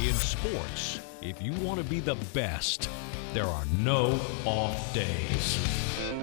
In sports, if you want to be the best, there are no off days.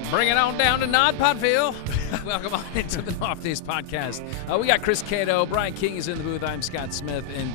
Bring it on down to Nodpodville. Welcome on into the Off Days podcast. We got Chris Cato. Brian King is in the booth. I'm Scott Smith. And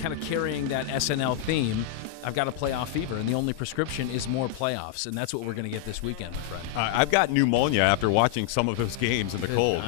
kind of carrying that SNL theme, I've got a playoff fever, and the only prescription is more playoffs, and that's what we're going to get this weekend, my friend. I've got pneumonia after watching some of those games in the cold.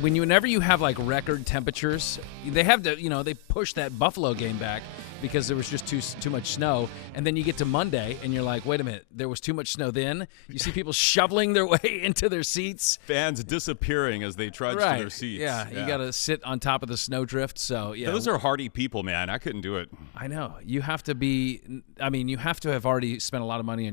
Whenever you have like record temperatures, they have to, they push that Buffalo game back because there was just too much snow, and then you get to Monday and you're like, wait a minute, there was too much snow then? You see people shoveling their way into their seats. Fans disappearing as they trudge to their seats. Yeah, you got to sit on top of the snowdrift. So yeah, those are hardy people, man. I couldn't do it. I know. You have to you have to have already spent a lot of money on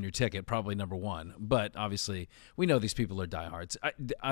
your ticket, probably number one. But obviously, we know these people are diehards.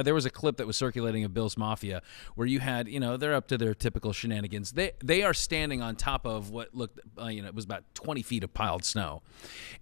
There was a clip that was circulating of Bill's Mafia where you had, they're up to their typical shenanigans. They are standing on top of what looked, it was about 20 feet of piled snow.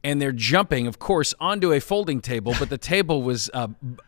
And they're jumping, of course, onto a folding table, but the table was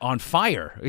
on fire,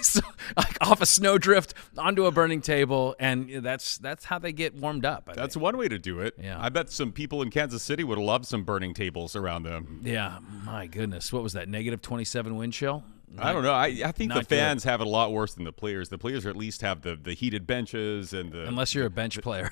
so, like off a snowdrift onto a burning table, and that's how they get warmed up. That's one way to do it. Yeah. I bet some people in Kansas City would have loved some burning tables around them. Yeah, my goodness. What was that, negative 27 wind chill? I don't know. I think the fans good. have it a lot worse than the players. The players at least have the heated benches and the. Unless you're a bench player,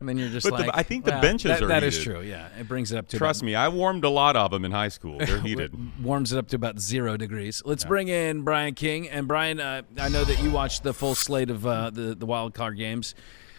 and then you're just but I think the benches are that heated. is true. Yeah, it brings it up to. Trust me, I warmed a lot of them in high school. They're heated. Warms it up to about 0 degrees. Let's bring in Brian King. And Brian, I know that you watched the full slate of the wild card games.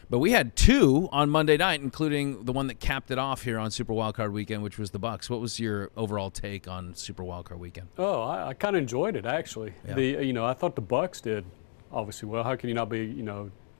But we had 2 on Monday night, including the one that capped it off here on Super Wildcard Weekend, which was the Bucs. What was your overall take on Super Wildcard Weekend? Oh, I kind of enjoyed it actually. Yeah. I thought the Bucs did obviously well. How can you not be,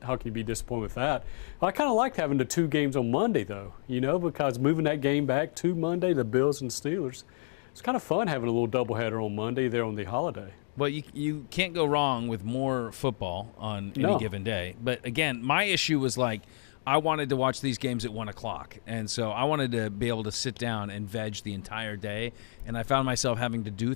how can you be disappointed with that? I kind of liked having the 2 games on Monday though, because moving that game back to Monday, the Bills and Steelers, it's kind of fun having a little doubleheader on Monday there on the holiday. Well, you can't go wrong with more football on any given day. But, again, my issue was, I wanted to watch these games at 1 o'clock. And so I wanted to be able to sit down and veg the entire day. And I found myself having to do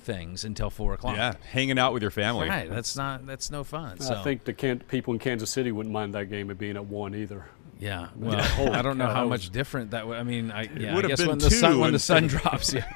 things until 4 o'clock. Yeah, hanging out with your family. Right. That's no fun. So. I think the people in Kansas City wouldn't mind that game being at 1 either. Yeah. Well, I don't know how much different that would. I mean, I guess when the sun drops, yeah.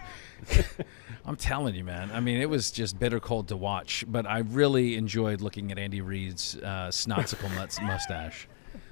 I'm telling you, man. I mean, it was just bitter cold to watch, but I really enjoyed looking at Andy Reid's snotsicle mustache.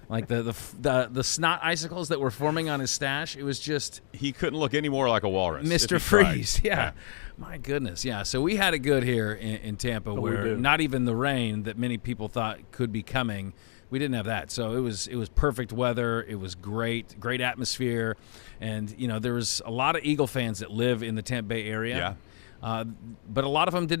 Like the snot icicles that were forming on his stash, it was just... He couldn't look any more like a walrus. Mr. Freeze, yeah. My goodness, yeah. So we had it good here in Tampa where not even the rain that many people thought could be coming, we didn't have that. So it was perfect weather. It was great atmosphere. And, there was a lot of Eagle fans that live in the Tampa Bay area. Yeah. But a lot of them did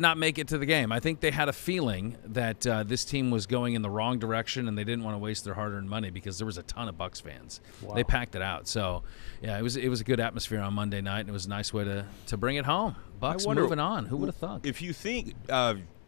not make it to the game. I think they had a feeling that this team was going in the wrong direction, and they didn't want to waste their hard-earned money because there was a ton of Bucs fans. Wow. They packed it out. So, yeah, it was a good atmosphere on Monday night, and it was a nice way to bring it home. Bucs moving on. Who would have thought? If you think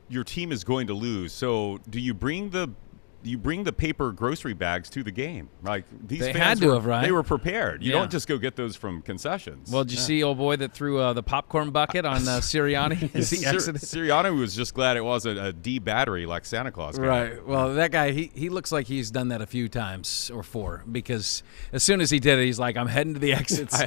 your team is going to lose, so do you bring the paper grocery bags to the game? Like these they fans had to have, right? They were prepared. You don't just go get those from concessions. Well, did you see old boy that threw the popcorn bucket on Sirianni as he exited? Sirianni was just glad it wasn't a D battery like Santa Claus. Right. Well, that guy, he looks like he's done that a few times or 4 because as soon as he did it, he's like, I'm heading to the exits.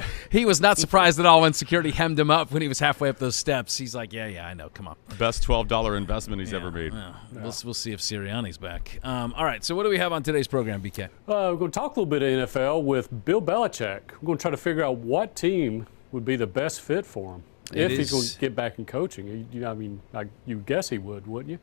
He was not surprised at all when security hemmed him up when he was halfway up those steps. He's like, yeah, I know. Come on. Best $12 investment he's ever made. Yeah. We'll see if Sirianni's back. All right, so what do we have on today's program, BK? We're going to talk a little bit of NFL with Bill Belichick. We're going to try to figure out what team would be the best fit for him he's going to get back in coaching. You guess he would, wouldn't you?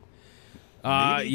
I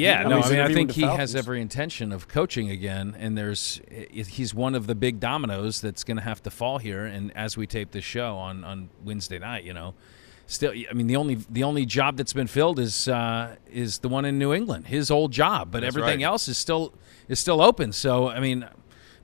think he has every intention of coaching again, and he's one of the big dominoes that's going to have to fall here. And as we tape this show on Wednesday night, still, I mean, the only job that's been filled is the one in New England, his old job. But that's everything right. else is still open. So, I mean,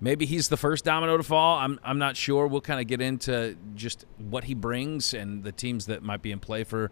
maybe he's the first domino to fall. I'm not sure. We'll kind of get into just what he brings and the teams that might be in play for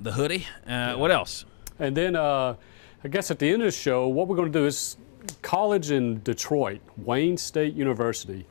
the hoodie. What else? And then I guess at the end of the show, what we're going to do is college in Detroit, Wayne State University.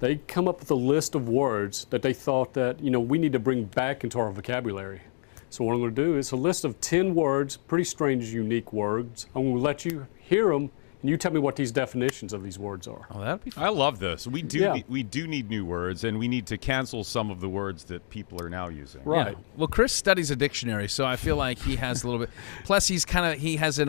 They come up with a list of words that they thought that, we need to bring back into our vocabulary. So what I'm going to do is a list of 10 words, pretty strange, unique words. I'm going to let you hear them And you tell me what these definitions of these words are. Oh, that'd be fun. I love this. We do Yeah. we do need new words, and we need to cancel some of the words that people are now using. Right. Yeah. Well, Chris studies a dictionary, so I feel like he has a little bit. Plus, he has an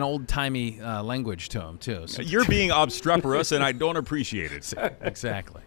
old timey language to him too. So. You're being obstreperous, and I don't appreciate it. Exactly.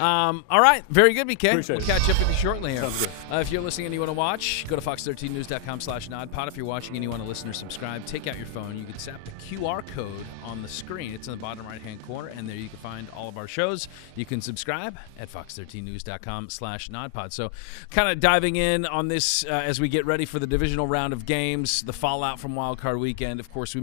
All right. Very good, BK. Appreciate We'll it. catch up with you shortly here. Sounds good. If you're listening and you want to watch, go to fox13news.com/nodpod. If you're watching and you want to listen or subscribe, take out your phone. You can tap the QR code on the screen. It's in the bottom right-hand corner, and there you can find all of our shows. You can subscribe at fox13news.com/nodpod. So kind of diving in on this as we get ready for the divisional round of games, the fallout from Wild Card Weekend. Of course, we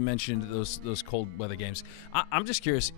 mentioned those cold weather games. I'm just curious,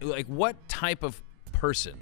like, what type of person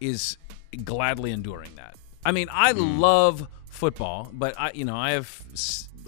is gladly enduring that? I mean, I love football, but I have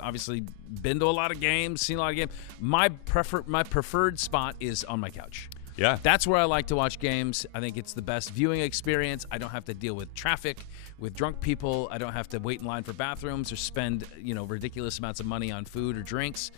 obviously been to a lot of games, seen a lot of games. My preferred spot is on my couch. Yeah. That's where I like to watch games. I think it's the best viewing experience. I don't have to deal with traffic, with drunk people. I don't have to wait in line for bathrooms or spend, ridiculous amounts of money on food or drinks.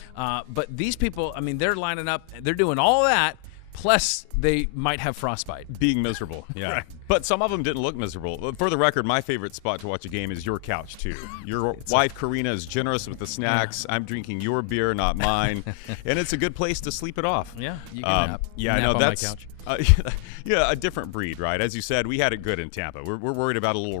But these people, I mean, they're lining up. They're doing all that. Plus, they might have frostbite. Being miserable, yeah. Right. But some of them didn't look miserable. For the record, my favorite spot to watch a game is your couch, too. Your wife, Karina, is generous with the snacks. Yeah. I'm drinking your beer, not mine. And it's a good place to sleep it off. Yeah, you can nap. Yeah, nap no, on that's my couch. a different breed, right? As you said, we had it good in Tampa. We're worried about a little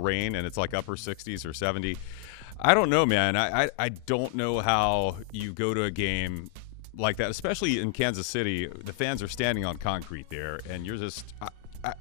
rain, and it's like upper 60s or 70. I don't know, man. I don't know how you go to a game like that, especially in Kansas City. The fans are standing on concrete there, and you're just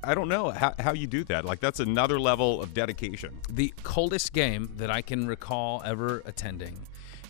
I don't know how you do that. Like, that's another level of dedication. The coldest game that I can recall ever attending,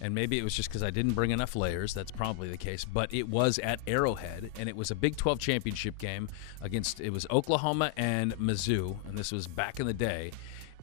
and maybe it was just because I didn't bring enough layers, that's probably the case, but it was at Arrowhead, and it was a Big 12 championship game it was Oklahoma and Mizzou, and this was back in the day.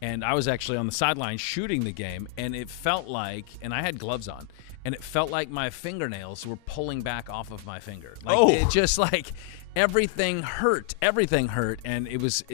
And I was actually on the sideline shooting the game, and it felt like, and I had gloves on, and it felt like my fingernails were pulling back off of my finger. Like, it just like everything hurt, and it was,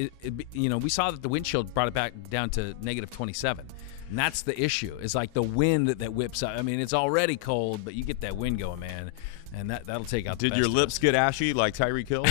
we saw that the wind chill brought it back down to negative 27. And that's the issue. It's like the wind that whips up. I mean, it's already cold, but you get that wind going, man, and that'll take out the Did your lips get ashy like Tyreek Hill's?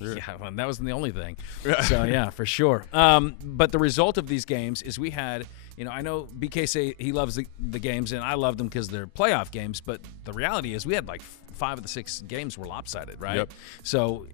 Yeah, well, that wasn't the only thing. So, yeah, for sure. But the result of these games is we had, I know BK say he loves the games, and I love them because they're playoff games, but the reality is we had like 5 of the 6 games were lopsided, right? Yep. So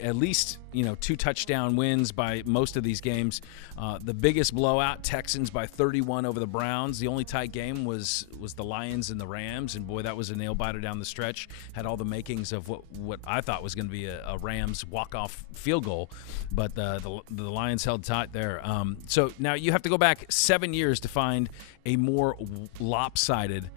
at least, 2 touchdown wins by most of these games. The biggest blowout, Texans by 31 over the Browns. The only tight game was the Lions and the Rams, and boy, that was a nail-biter down the stretch. Had all the makings of what I thought was going to be a Rams walk-off field goal, but the Lions held tight there. So now you have to go back 7 years to find a more lopsided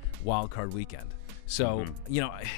wild card weekend. So,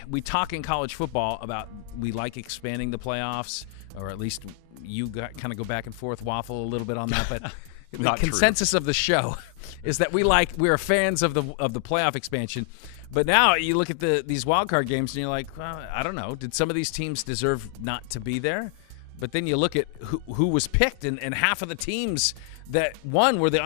we talk in college football about we like expanding the playoffs, or at least you kind of go back and forth, waffle a little bit on that. But the consensus of the show is that we're fans of the playoff expansion. But now you look at these wild card games and you're like, well, I don't know. Did some of these teams deserve not to be there? But then you look at who was picked, and half of the teams that won were the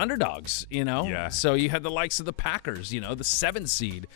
underdogs, Yeah. So you had the likes of the Packers, the 7 seed,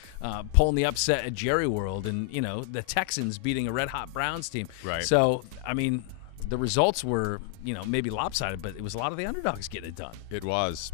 pulling the upset at Jerry World, and, the Texans beating a red-hot Browns team. Right. So, I mean, the results were, maybe lopsided, but it was a lot of the underdogs getting it done. It was,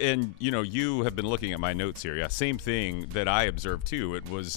and, you have been looking at my notes here. Yeah, same thing that I observed, too. It was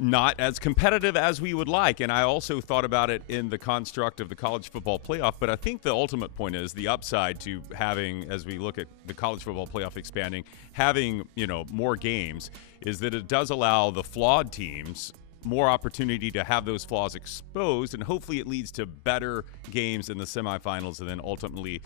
not as competitive as we would like. And I also thought about it in the construct of the college football playoff. But I think the ultimate point is the upside to having, as we look at the college football playoff expanding, having, more games, is that it does allow the flawed teams more opportunity to have those flaws exposed, and hopefully it leads to better games in the semifinals and then ultimately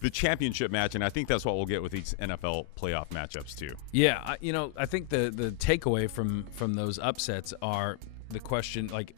the championship match. And I think that's what we'll get with these NFL playoff matchups too. Yeah, I think the takeaway from those upsets are the question, like,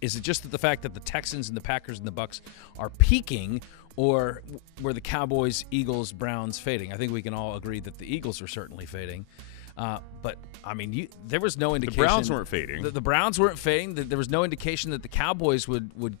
is it just the fact that the Texans and the Packers and the Bucs are peaking, or were the Cowboys, Eagles, Browns fading? I think we can all agree that the Eagles are certainly fading. But, I mean, there was no indication. The Browns weren't fading. The Browns weren't fading. There was no indication that the Cowboys would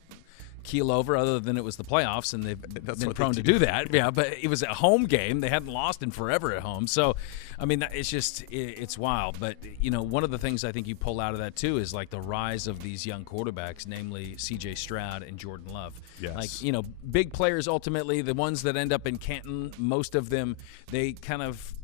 keel over, other than it was the playoffs, and they've been prone to do. do that. Yeah, but it was a home game. They hadn't lost in forever at home. So, I mean, it's wild. But, one of the things I think you pull out of that, too, is like the rise of these young quarterbacks, namely C.J. Stroud and Jordan Love. Yes. Like, big players ultimately, the ones that end up in Canton, most of them, they kind of –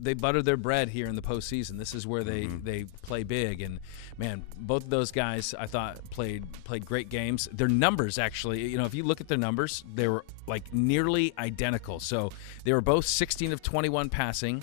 they butter their bread here in the postseason. This is where they play big. And, man, both of those guys, I thought, played great games. Their numbers, actually, if you look at their numbers, they were, like, nearly identical. So they were both 16 of 21 passing.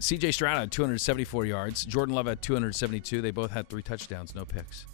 C.J. Stroud had 274 yards. Jordan Love had 272. They both had 3 touchdowns, no picks.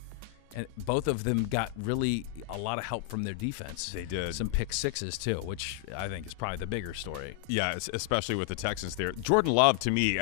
And both of them got really a lot of help from their defense. They did. Some pick sixes, too, which I think is probably the bigger story. Yeah, especially with the Texans there. Jordan Love, to me,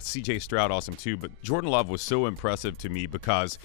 C.J. Stroud, awesome too, but Jordan Love was so impressive to me because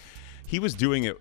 he was doing it.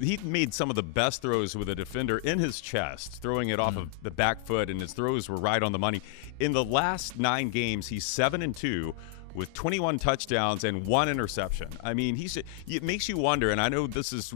He made some of the best throws with a defender in his chest, throwing it off of the back foot, and his throws were right on the money. In the last 9 games, he's 7-2. With 21 touchdowns and 1 interception. I mean, it makes you wonder, and I know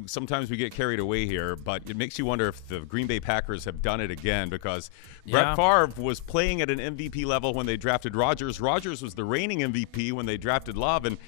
sometimes we get carried away here, but it makes you wonder if the Green Bay Packers have done it again, because Brett Favre was playing at an MVP level when they drafted Rodgers. Rodgers was the reigning MVP when they drafted Love, and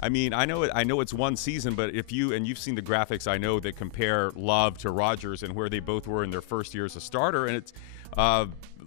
I mean, I know it's one season, but you've seen the graphics, I know, that compare Love to Rodgers and where they both were in their first year as a starter, and it's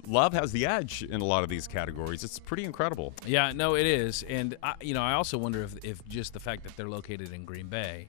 Love has the edge in a lot of these categories. It's pretty incredible. Yeah, no, it is. And, I also wonder if just the fact that they're located in Green Bay,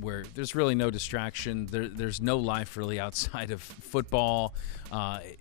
where there's really no distraction, there's no life really outside of football.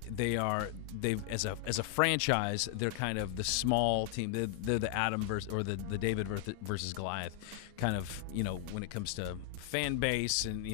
They've as a franchise, they're kind of the small team. They're the Adam versus the David versus Goliath kind of, when it comes to fan base, and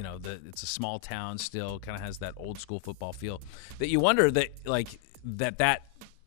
it's a small town still, kind of has that old school football feel that you wonder that that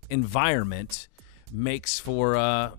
environment makes for I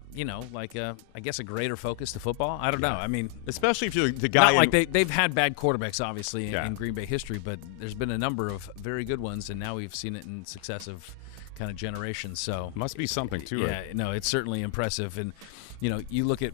guess a greater focus to football. I don't know. I mean, especially if you're the guy. Not like they've had bad quarterbacks, obviously, in Green Bay history, but there's been a number of very good ones, and now we've seen it in successive kind of generations. So must be something to it. Yeah, no, it's certainly impressive. And you look at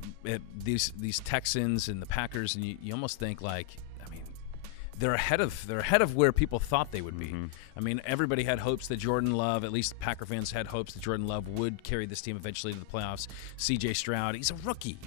these Texans and the Packers, and you almost think like, they're ahead of where people thought they would be. I mean, everybody had hopes that Jordan Love, at least Packer fans had hopes that Jordan Love would carry this team eventually to the playoffs. C.J. Stroud, he's a rookie,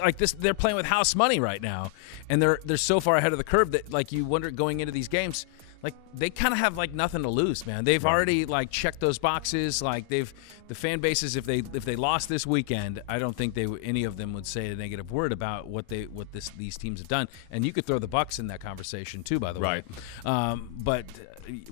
like this. They're playing with house money right now, and they're so far ahead of the curve that like you wonder going into these games, like they kind of have like nothing to lose, man. They've already like checked those boxes. Like the fan bases, if they lost this weekend, I don't think any of them would say a negative word about what these teams have done. And you could throw the Bucs in that conversation too, by the way. But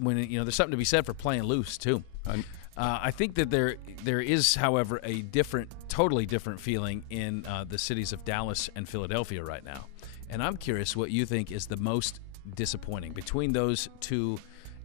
when there's something to be said for playing loose too. I think that there is, however, a totally different feeling in the cities of Dallas and Philadelphia right now. And I'm curious what you think is the most disappointing between those two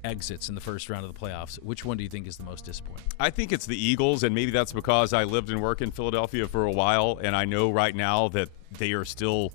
exits in the first round of the playoffs. Which one do you think is the most disappointing? I think it's the Eagles, and maybe that's because I lived and worked in Philadelphia for a while, and I know right now that they are still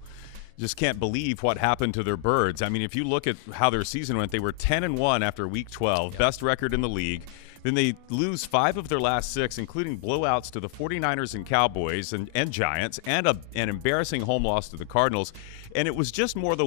just can't believe what happened to their birds. I mean, if you look at how their season went, they were 10-1 after Week 12, best record in the league. Then they lose 5 of their last 6, including blowouts to the 49ers and Cowboys and Giants, and an embarrassing home loss to the Cardinals. And it was just more the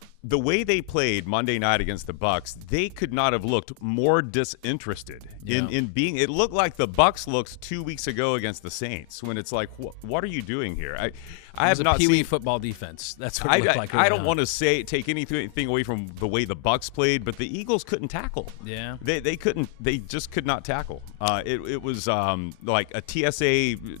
way they played Monday night against the Bucs. They could not have looked more disinterested in being. It looked like the Bucs looked 2 weeks ago against the Saints, when it's like, what are you doing here? I have not Pee-wee seen football defense. That's what it looked like. I don't want to take anything away from the way the Bucs played, but the Eagles couldn't tackle. Yeah, they couldn't. They just could not tackle. It was like a TSA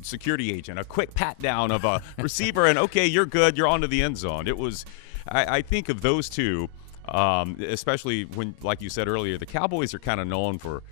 security agent, a quick pat down of a receiver, and okay, you're good. You're on to the end zone. It was. I think of those two, especially when, like you said earlier, the Cowboys are kind of known for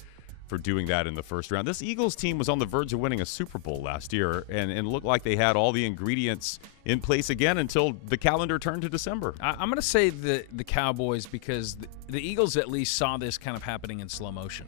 doing that in the first round. This Eagles team was on the verge of winning a Super Bowl last year, and looked like they had all the ingredients in place again until the calendar turned to December. I'm going to say the Cowboys, because the Eagles at least saw this kind of happening in slow motion.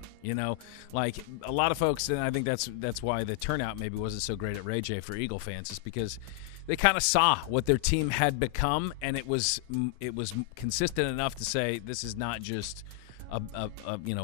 Like a lot of folks, and I think that's why the turnout maybe wasn't so great at Ray J for Eagle fans, is because they kind of saw what their team had become, and it was consistent enough to say this is not just a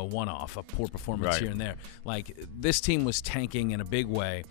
one-off, a poor performance here and there. Like, this team was tanking in a big way,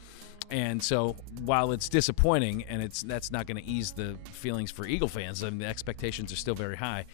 and so while it's disappointing, and that's not going to ease the feelings for Eagle fans, I mean, the expectations are still very high.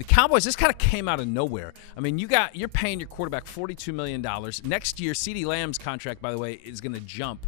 the Cowboys, this kind of came out of nowhere. I mean, you're paying your quarterback $42 million. Next year, CeeDee Lamb's contract, by the way, is going to jump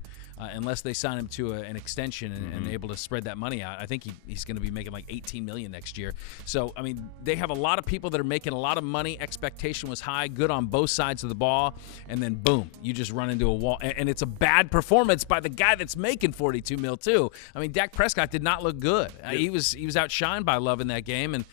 unless they sign him to an extension and able to spread that money out. I think he's going to be making like $18 million next year. So, I mean, they have a lot of people that are making a lot of money. Expectation was high, good on both sides of the ball, and then boom, you just run into a wall. And it's a bad performance by the guy that's making $42 million too. I mean, Dak Prescott did not look good. He was outshined by Love in that game, and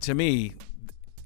to me,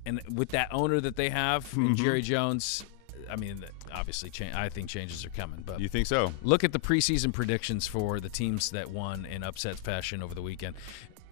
and with that owner that they have, and Jerry Jones, I mean, obviously, I think changes are coming. But you think so? Look at the preseason predictions for the teams that won in upset fashion over the weekend.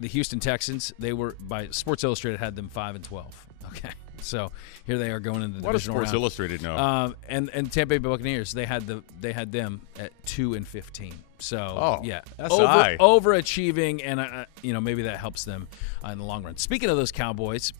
The Houston Texans, they were, by Sports Illustrated, had them 5-12. Okay, so here they are going into the divisional round. What does Sports Illustrated know? And Tampa Bay Buccaneers, they had them at 2-15. So that's high. Overachieving, and maybe that helps them in the long run. Speaking of those Cowboys,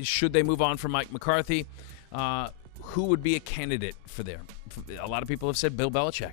should they move on from Mike McCarthy? Who would be a candidate for there? A lot of people have said Bill Belichick.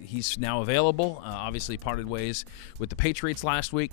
He's now available. Obviously parted ways with the Patriots last week.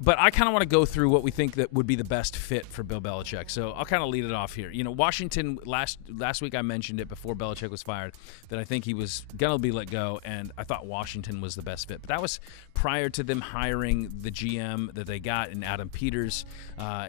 But I kind of want to go through what we think that would be the best fit for Bill Belichick. So I'll kind of lead it off here. Washington, last week I mentioned it before Belichick was fired, that I think he was going to be let go, and I thought Washington was the best fit. But that was prior to them hiring the GM that they got in Adam Peters.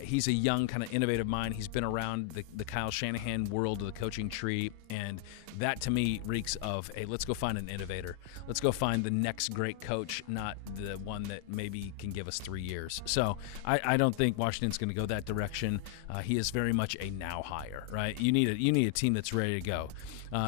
He's a young, kind of innovative mind. He's been around the Kyle Shanahan world of the coaching tree, and that to me reeks of, hey, let's go find an innovator. Let's go find the next great coach, not the one that maybe can give us 3 years. So I don't think Washington's going to go that direction. He is very much a now hire, right? You need a team that's ready to go.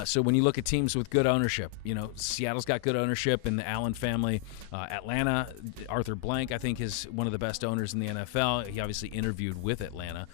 So when you look at teams with good ownership, Seattle's got good ownership in the Allen family. Atlanta, Arthur Blank, I think, is one of the best owners in the NFL. He obviously interviewed with Atlanta.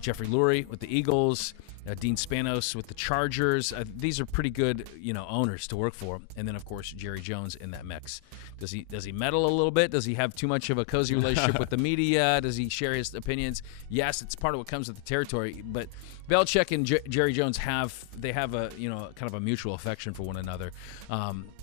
Jeffrey Lurie with the Eagles. Dean Spanos with the Chargers. These are pretty good, owners to work for. And then, of course, Jerry Jones in that mix. Does he meddle a little bit? Does he have too much of a cozy relationship with the media? Does he share his opinions? Yes, it's part of what comes with the territory. But Belichick and Jerry Jones have a kind of a mutual affection for one another.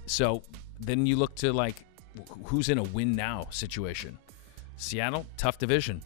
So then you look to who's in a win now situation. Seattle, tough division.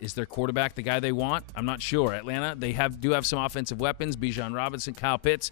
Is their quarterback the guy they want? I'm not sure. Atlanta, they do have some offensive weapons. Bijan Robinson, Kyle Pitts.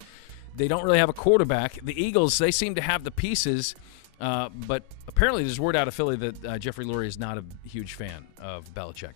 They don't really have a quarterback. The Eagles, they seem to have the pieces, but apparently there's word out of Philly that Jeffrey Lurie is not a huge fan of Belichick.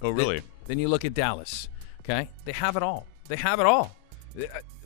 Oh, really? Then you look at Dallas. Okay, they have it all.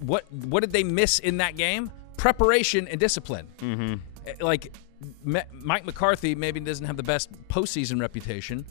What did they miss in that game? Preparation and discipline. Mm-hmm. Mike McCarthy maybe doesn't have the best postseason reputation.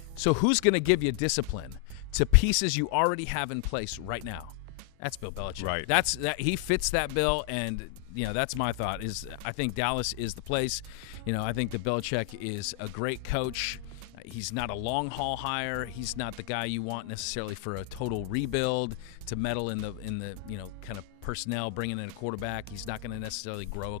So who's going to give you discipline to pieces you already have in place right now? That's Bill Belichick. Right. He fits that bill, and that's my thought. Is I think Dallas is the place. I think that Belichick is a great coach. He's not a long haul hire. He's not the guy you want necessarily for a total rebuild to meddle in the kind of personnel, bringing in a quarterback. He's not going to necessarily grow a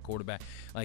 quarterback.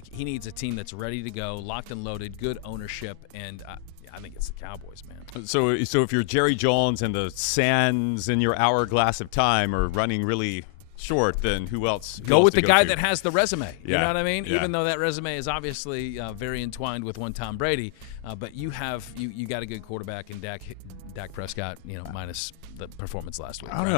He needs a team that's ready to go, locked and loaded, good ownership, and I think it's the Cowboys, man. So if you're Jerry Jones and the sands in your hourglass of time are running really short, then who else? Go with the guy that has the resume. You Yeah. know what I mean? Yeah. Even though that resume is obviously very entwined with one Tom Brady, but you got a good quarterback in Dak Prescott. Minus the performance last week. I don't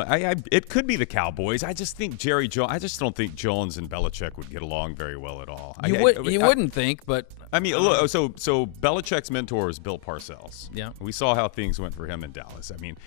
know. It could be the Cowboys. I just think Jerry Jones. I just don't think Jones and Belichick would get along very well at all. You wouldn't think, but I mean, look, so Belichick's mentor is Bill Parcells. Yeah. We saw how things went for him in Dallas. I mean,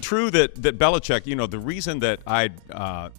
true that Belichick, the reason that I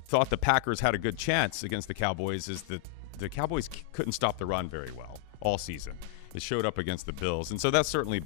thought the Packers had a good chance against the Cowboys is that the Cowboys couldn't stop the run very well all season. It showed up against the Bills. And so that's certainly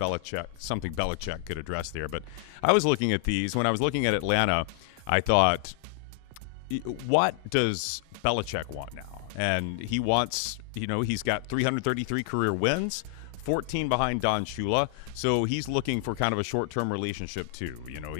something Belichick could address there. But I was looking at these. When I was looking at Atlanta, I thought, what does Belichick want now? And he wants, he's got 333 career wins, 14 behind Don Shula. So he's looking for kind of a short-term relationship too,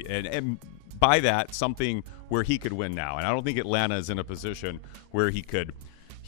and by that, something where he could win now. And I don't think Atlanta is in a position where he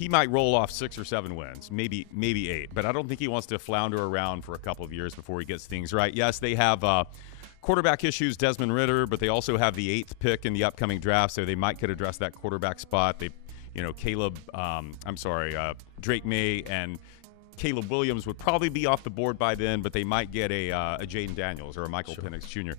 might roll off 6 or 7 wins, maybe 8, but I don't think he wants to flounder around for a couple of years before he gets things right. Yes, they have quarterback issues, Desmond Ridder, but they also have the 8th pick in the upcoming draft, so they might could address that quarterback spot. Drake May and Caleb Williams would probably be off the board by then, but they might get a Jaden Daniels or a Michael Penix Jr.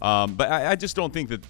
But I just don't think that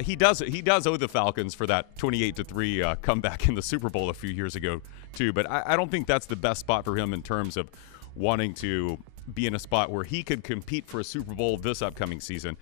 he does owe the Falcons for that 28-3 comeback in the Super Bowl a few years ago too. But I don't think that's the best spot for him in terms of wanting to be in a spot where he could compete for a Super Bowl this upcoming season.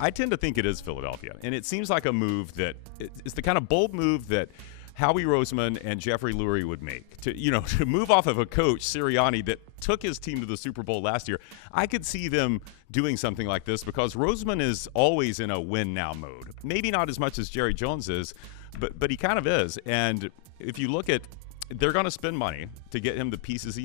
I tend to think it is Philadelphia, and it seems like a move that is the kind of bold move that Howie Roseman and Jeffrey Lurie would make to move off of a coach, Sirianni, that took his team to the Super Bowl last year. I could see them doing something like this because Roseman is always in a win now mode. Maybe not as much as Jerry Jones is, but he kind of is. And if you look at, they're going to spend money to get him the pieces he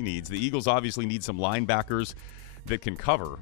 needs. The Eagles obviously need some linebackers that can cover.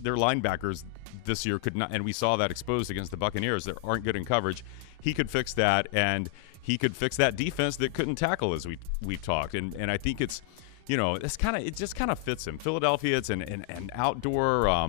Their linebackers this year could not, and we saw that exposed against the Buccaneers. They aren't good in coverage. He could fix that, and he could fix that defense that couldn't tackle, as we've talked. And I think it's, it just kind of fits him. Philadelphia, it's an outdoor,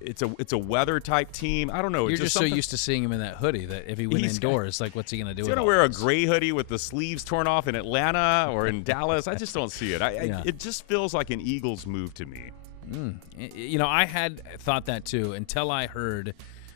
it's a weather type team. I don't know. You're just so used to seeing him in that hoodie that if he went indoors, like what's he going to do? He's going to wear a gray hoodie with the sleeves torn off in Atlanta or in Dallas. I just don't see it. It just feels like an Eagles move to me. I had thought that too until I heard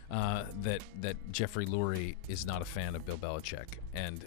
that Jeffrey Lurie is not a fan of Bill Belichick, and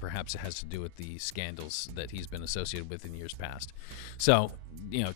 perhaps it has to do with the scandals that he's been associated with in years past. So,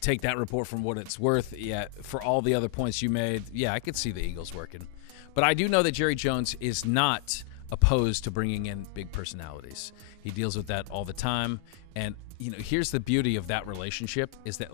take that report from what it's worth. Yeah, for all the other points you made, yeah, I could see the Eagles working. But I do know that Jerry Jones is not opposed to bringing in big personalities. He deals with that all the time. And, here's the beauty of that relationship is that,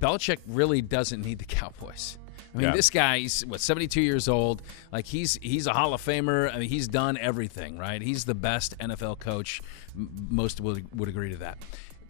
Belichick really doesn't need the Cowboys. I mean, This guy, he's 72 years old. He's a Hall of Famer. I mean, he's done everything, right? He's the best NFL coach. Most would agree to that.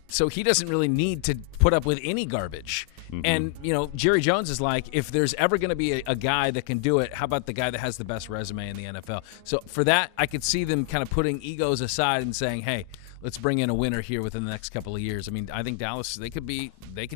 So he doesn't really need to put up with any garbage. Mm-hmm. And, Jerry Jones is like, if there's ever going to be a guy that can do it, how about the guy that has the best resume in the NFL? So for that, I could see them kind of putting egos aside and saying, hey, let's bring in a winner here within the next couple of years. I mean, I think Dallas, they could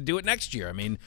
do it next year. I mean,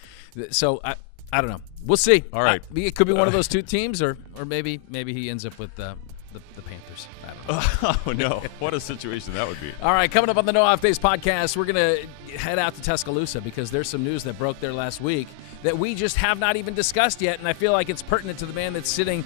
so I don't know. We'll see. All right. It could be one of those two teams, or maybe he ends up with the Panthers. I don't know. Oh, no. What a situation that would be. All right, coming up on the No Off Days podcast, we're going to head out to Tuscaloosa because there's some news that broke there last week that we just have not even discussed yet, and I feel like it's pertinent to the man that's sitting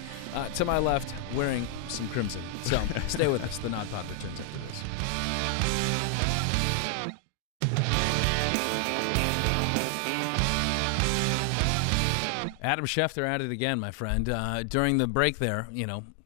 to my left wearing some crimson. So stay with us. The nodpod returns after this. Adam Schefter at it again, my friend. During the break there,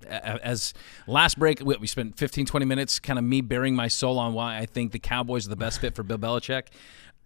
as last break, we spent 15, 20 minutes kind of me bearing my soul on why I think the Cowboys are the best fit for Bill Belichick.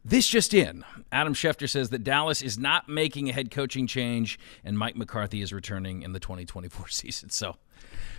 This just in. Adam Schefter says that Dallas is not making a head coaching change, and Mike McCarthy is returning in the 2024 season. So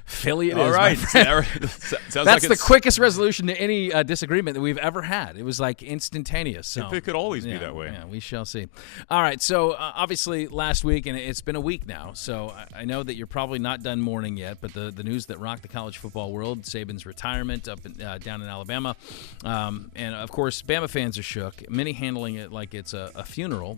Philly it is. All right. That's the quickest resolution to any disagreement that we've ever had. It was instantaneous. So if it could always be that way. Yeah, we shall see. All right. So obviously last week, and it's been a week now, so I know that you're probably not done mourning yet, but the news that rocked the college football world, Saban's retirement down in Alabama, and of course Bama fans are shook, many handling it like it's a funeral,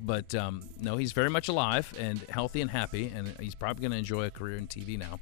but no, he's very much alive and healthy and happy, and he's probably going to enjoy a career in TV now.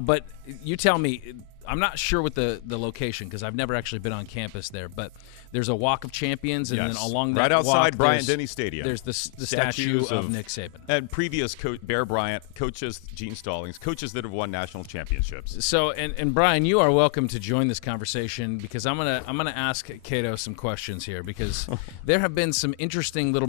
But you tell me, I'm not sure with the location because I've never actually been on campus there, but there's a Walk of Champions, and then along that right outside walk, Bryant-Denny Stadium, there's the statue of Nick Saban. And previous Bear Bryant, coaches Gene Stallings, coaches that have won national championships. So, and Brian, you are welcome to join this conversation because I'm gonna ask Cato some questions here because there have been some interesting little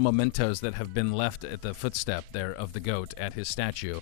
mementos that have been left at the footstep there of the GOAT at his statue.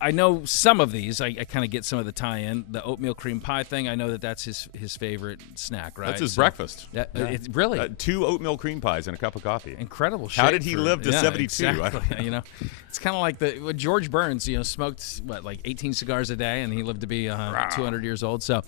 I know some of these. I kind of get some of the tie-in. The oatmeal cream pie thing, I know that's his favorite snack, right? That's his breakfast. It's really 2 oatmeal cream pies and a cup of coffee. Incredible shape. How did he live to 72? Exactly. It's kind of like George Burns, smoked, 18 cigars a day, and he lived to be 200 years old. So,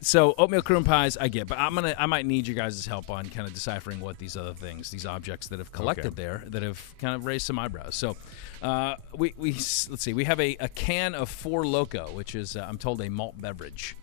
so oatmeal cream pies, I get. But I might need you guys' help on kind of deciphering what these other things, these objects that have collected there that have kind of raised some eyebrows. So, let's see. We have a can of Four Loko, which is, I'm told, a malt beverage.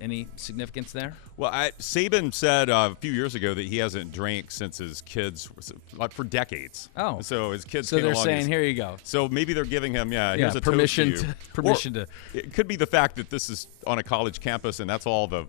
Any significance there? Well, Saban said a few years ago that he hasn't drank since his kids, like for decades. Oh. So his kids So came they're along, saying, here you go. So maybe they're giving him, here's a permission toast to you. permission to. It could be the fact that this is on a college campus and that's all the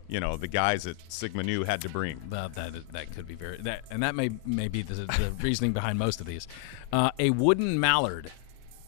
guys at Sigma Nu had to bring. Well, that could be that may be the reasoning behind most of these. A wooden mallard.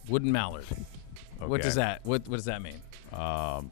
Wooden mallard. Okay. What does that? What does that mean?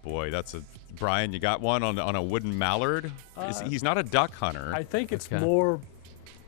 Boy, that's Brian. You got one on a wooden mallard? He's not a duck hunter. I think it's Okay. more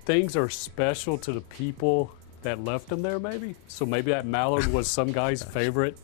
things are special to the people that left them there, maybe. So maybe that mallard was some guy's favorite,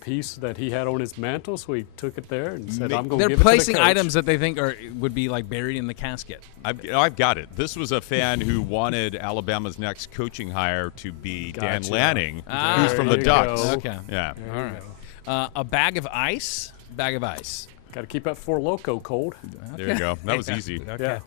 piece that he had on his mantle. So he took it there and said, "I'm going to They're give it to the placing coach." items that they think would be like buried in the casket. I've got it. This was a fan who wanted Alabama's next coaching hire to be Dan Gotcha. Lanning, Ah, who's from the there you Ducks. go. Okay. Yeah. There All you right. go. A bag of ice. Bag of ice. Got to keep that Four Loko cold. There you go. That was easy. Okay. Yeah.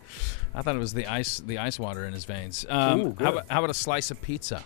I thought it was the ice water in his veins. Ooh, good. How about a slice of pizza?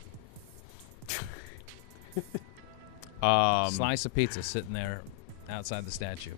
Slice of pizza sitting there outside the statue.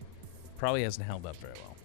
Probably hasn't held up very well.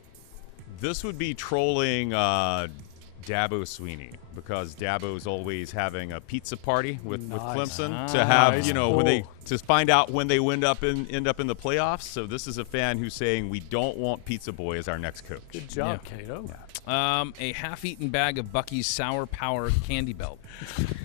This would be trolling Dabo Sweeney because Dabo's always having a pizza party with Nice. Clemson to have Nice. when they Cool. to find out when they end up in the playoffs. So this is a fan who's saying we don't want Pizza Boy as our next coach. Good job, Cato. A half-eaten bag of Bucky's Sour Power candy belt.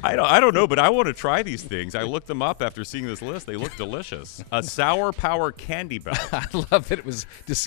I don't know, but I want to try these things. I looked them up after seeing this list. They look delicious. A Sour Power candy belt. I love that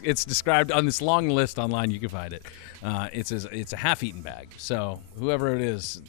it's described on this long list online. You can find it. It's a half-eaten bag. So whoever it is,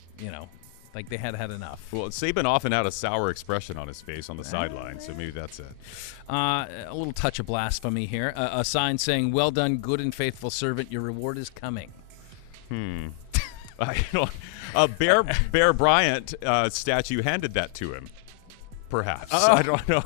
like they had enough. Well, Saban often had a sour expression on his face on the sideline, so maybe that's it. A little touch of blasphemy here. A sign saying, "Well done, good and faithful servant. Your reward is coming." Bear Bryant statue handed that to him. Perhaps I don't know.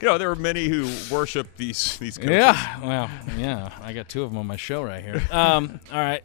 There are many who worship these coaches. Yeah, well, yeah. I got two of them on my show right here. All right,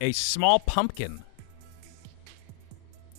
a small pumpkin.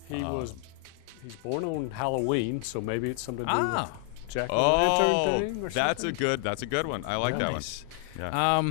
He's born on Halloween, so maybe it's something to do with Ah. Jack-o'-lantern thing or that's something. that's a good one. I like that one. Nice. Yeah.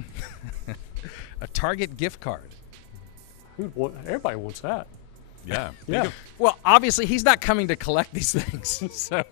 A Target gift card. Everybody wants that. Yeah. Yeah. Well, obviously he's not coming to collect these things, so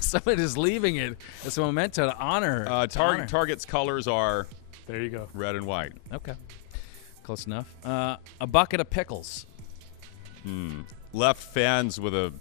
someone is leaving it as a memento to honor. Target's colors are There you go. red and white. Okay, close enough. A bucket of pickles. Left fans with a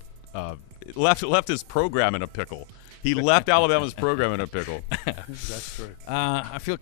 left his program in a pickle. He left Alabama's program in a pickle. That's true. I feel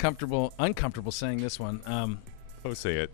uncomfortable saying this one. Oh, say it.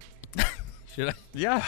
Should I? Yeah.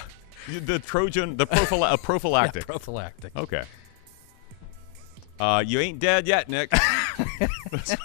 The Trojan, prophylactic. Yeah, prophylactic. Okay. You ain't dead yet, Nick. that's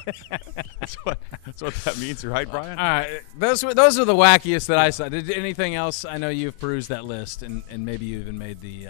what that means, right, Brian? All right, those are the wackiest that I saw. Did anything else? I know you've perused that list, and maybe you even made the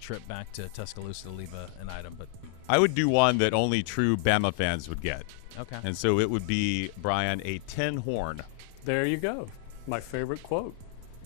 trip back to Tuscaloosa to leave an item. But I would do one that only true Bama fans would get. okay, And so it would be, Brian, a tin horn. There you go. My favorite quote.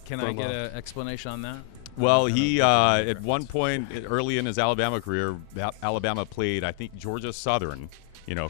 can I get an explanation on that? Well, he at one point early in his Alabama career, Alabama played, I think, Georgia Southern,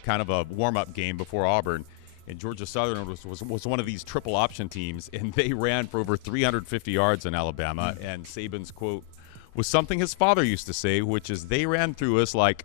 kind of a warm-up game before Auburn. And Georgia Southern was one of these triple option teams, and they ran for over 350 yards in Alabama. And Saban's quote was something his father used to say, which is, they ran through us like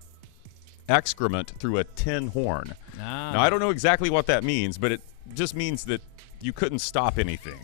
excrement through a tin horn. Now, I don't know exactly what that means, but it just means that you couldn't stop anything.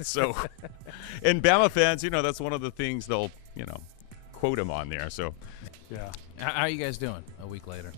So, and Bama fans, that's one of the things they'll, quote him on there. So, Yeah. How are you guys doing a week later?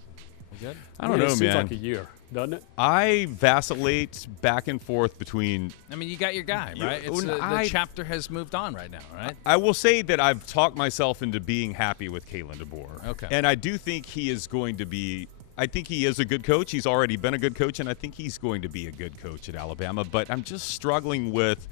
We good? I don't know, It seems man. like a year, doesn't it? I vacillate back and forth between. I mean, you got your guy, right? Yeah, It's well, the chapter has moved on right now, right? I will say that I've talked myself into being happy with Kalen DeBoer. Okay. And I do think he is going to be. I think he is a good coach. He's already been a good coach, and I think he's going to be a good coach at Alabama. But I'm just struggling with.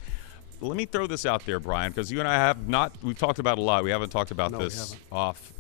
Let me throw this out there, Brian, because you and I have not. We've talked about it a lot. We haven't talked about this off.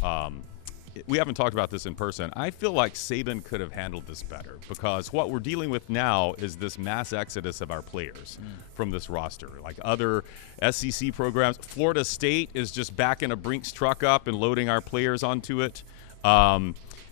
We haven't talked about this in person. I feel like Saban could have handled this better because what we're dealing with now is this mass exodus of our players from this roster. Like other SEC programs, Florida State is just backing a Brinks truck up and loading our players onto it.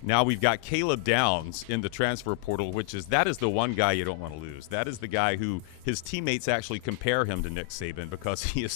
Now we've got Caleb Downs in the transfer portal, that is the one guy you don't want to lose. That is the guy who his teammates actually compare him to Nick Saban because he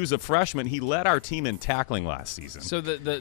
was a freshman. He led our team in tackling last season. So the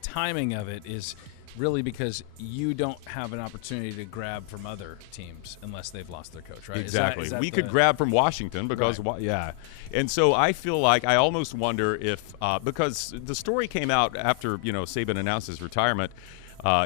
timing of it is really because you don't have an opportunity to grab from other teams unless they've lost their coach, right? Exactly. We could grab from Washington because, yeah. And so I feel like I almost wonder if because the story came out after, Saban announced his retirement.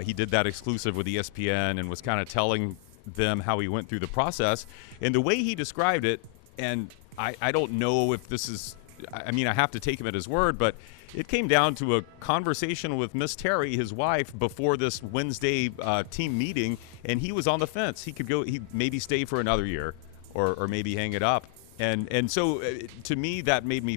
He did that exclusive with ESPN and was kind of telling them how he went through the process. And the way he described it, and I don't know if this is – I have to take him at his word, but it came down to a conversation with Miss Terry, his wife, before this Wednesday team meeting, and he was on the fence. He could go, he'd maybe stay for another year or maybe hang it up. And so to me, that made me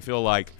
feel like,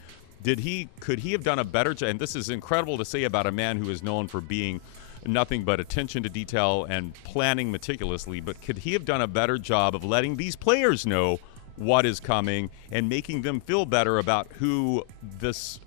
could he have done a better job? And this is incredible to say about a man who is known for being nothing but attention to detail and planning meticulously, but could he have done a better job of letting these players know what is coming and making them feel better about who this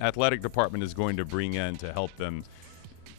athletic department is going to bring in to help them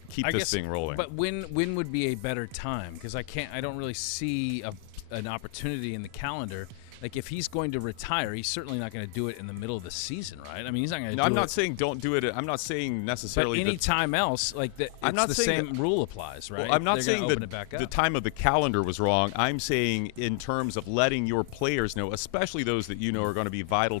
keep this thing rolling? But when would be a better time? Because I don't really see an opportunity in the calendar. Like, if he's going to retire, he's certainly not going to do it in the middle of the season, right? I mean, he's not going to do it. I'm not saying don't do it. I'm not saying necessarily. But any time else, the same rule applies, right? Well, I'm not saying that the time of the calendar was wrong. I'm saying in terms of letting your players know, especially those that are going to be vital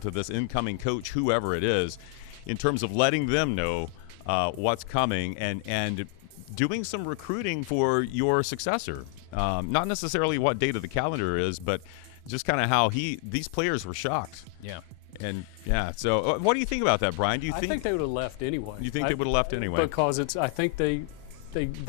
to this incoming coach, whoever it is, in terms of letting them know what's coming and doing some recruiting for your successor. Not necessarily what date of the calendar is, but just kind of how these players were shocked. Yeah. And, yeah, so what do you think about that, Brian? I think they would have left anyway. You think they would have left anyway? Because I think they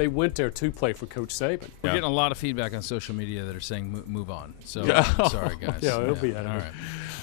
went there to play for Coach Saban. We're getting a lot of feedback on social media that are saying move on. So, sorry, guys. Yeah, it'll be edited.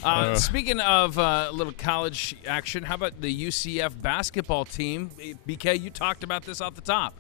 All right. Speaking of a little college action, how about the UCF basketball team? BK, you talked about this off the top.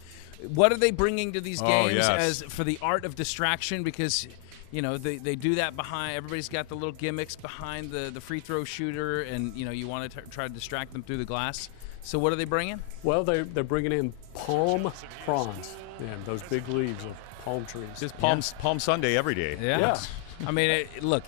What are they bringing to these games as for the art of distraction? Because – they do that behind – everybody's got the little gimmicks behind the free throw shooter, and, you want to try to distract them through the glass. So what are they bringing? Well, they're bringing in palm fronds, those big leaves of palm trees. Just Palm Sunday every day. Yeah. I mean, look,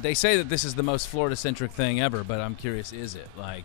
they say that this is the most Florida-centric thing ever, but I'm curious, is it? Like,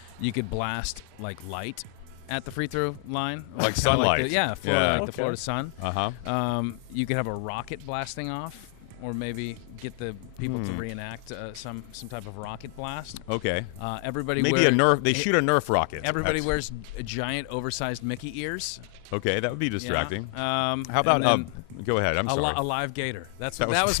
you could blast, light at the free throw line. Like sunlight. The Florida sun. Uh-huh. You could have a rocket blasting off. Or maybe get the people to reenact some type of rocket blast. Okay. Everybody maybe a Nerf. They shoot a Nerf rocket. Everybody wears giant, oversized Mickey ears. Okay, that would be distracting. Yeah. How about go ahead. I'm sorry. A live gator. That was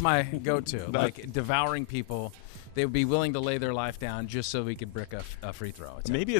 my go-to. Like devouring people. They would be willing to lay their life down just so we could brick a free throw. Maybe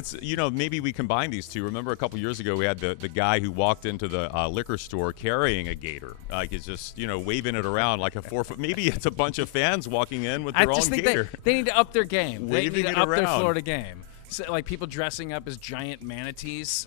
maybe we combine these two. Remember a couple years ago we had the guy who walked into the liquor store carrying a gator. Like he's just, waving it around like a 4-foot. Maybe it's a bunch of fans walking in with their own gator. They need to up their game. They need to up their around. Florida game. So, like people dressing up as giant manatees.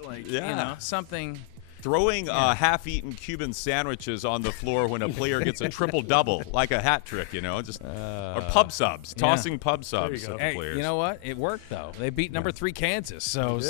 Something. Throwing half-eaten Cuban sandwiches on the floor when a player gets a triple-double, like a hat trick, or pub subs, tossing pub subs at the players. You know what? It worked, though. They beat number 3 Kansas, so,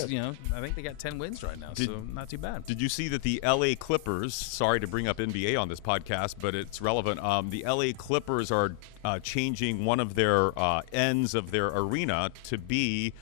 I think they got 10 wins right now, so not too bad. Did you see that the L.A. Clippers, sorry to bring up NBA on this podcast, but it's relevant, the L.A. Clippers are changing one of their ends of their arena to be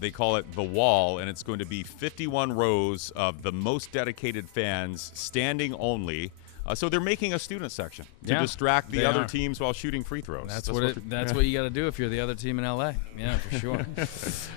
they call it the Wall, and it's going to be 51 rows of the most dedicated fans, standing only. So they're making a student section to distract the other teams while shooting free throws. That's what you got to do if you're the other team in L.A. Yeah, for sure.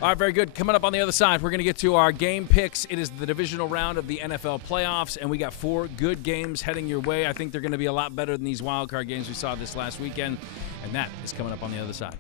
All right, very good. Coming up on the other side, we're going to get to our game picks. It is the divisional round of the NFL playoffs, and we got 4 good games heading your way. I think they're going to be a lot better than these wild card games we saw this last weekend, and that is coming up on the other side.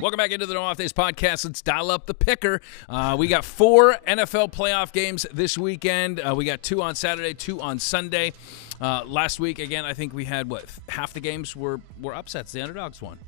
Welcome back into the No Off Days podcast. Let's dial up the picker. We got 4 NFL playoff games this weekend. We got 2 on Saturday, 2 on Sunday. Last week, again, I think we had, half the games were upsets. The underdogs won,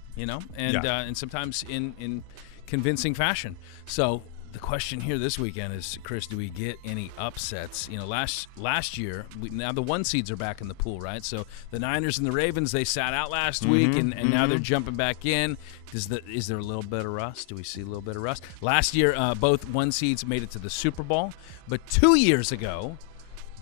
and sometimes in convincing fashion. So the question here this weekend is, Chris, do we get any upsets? You know, last year, now the 1 seeds are back in the pool, right? So the Niners and the Ravens, they sat out last week, and now they're jumping back in. Is there a little bit of rust? Do we see a little bit of rust? Last year, both 1 seeds made it to the Super Bowl, but 2 years ago,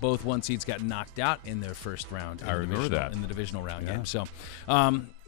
both 1 seeds got knocked out in their first round. I remember that. In the divisional round game. So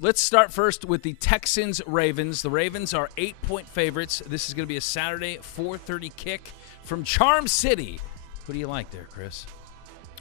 let's start first with the Texans-Ravens. The Ravens are 8-point favorites. This is going to be a Saturday 4:30 kick from Charm City. Who do you like there, Chris?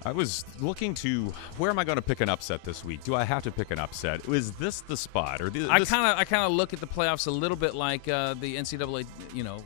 I was looking to where am I going to pick an upset this week? Do I have to pick an upset? Is this the spot? Or I kind of look at the playoffs a little bit like the NCAA,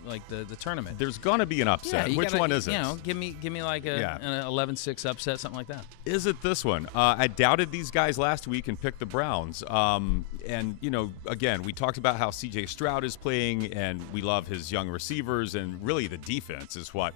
like the tournament. There's going to be an upset. Which one is it? Give me like an 11-6 upset, something like that. Is it this one? I doubted these guys last week and picked the Browns. And again, we talked about how C.J. Stroud is playing, and we love his young receivers, and really the defense is what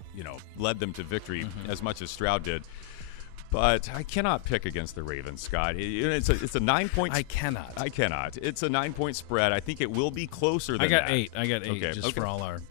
led them to victory as much as Stroud did. But I cannot pick against the Ravens, Scott. It's a 9-point. I cannot. It's a 9-point spread. I think it will be see I got 8. Okay, for all our.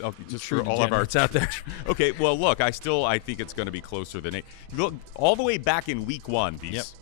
Okay, just for all of our it's out there. Okay, well, look, I think it's going to be closer than 8. Look, all the way back in Week 1, these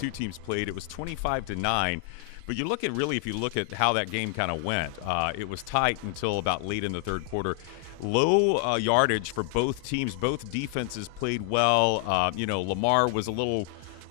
two teams played. It was 25-9. But if you look at how that game kind of went, it was tight until about late in the third quarter. Low yardage for both teams. Both defenses played well. Lamar was a little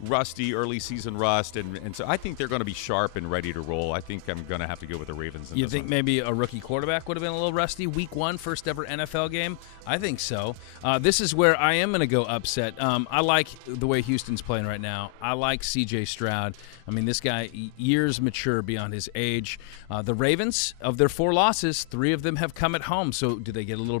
rusty, early season rust, and so I think they're going to be sharp and ready to roll. I think I'm going to have to go with the Ravens. You think maybe a rookie quarterback would have been a little rusty? Week 1, first ever NFL game? I think so. This is where I am going to go upset. I like the way Houston's playing right now. I like C.J. Stroud. I mean, this guy, years mature beyond his age. The Ravens, of their 4 losses, 3 of them have come at home. So do they get a little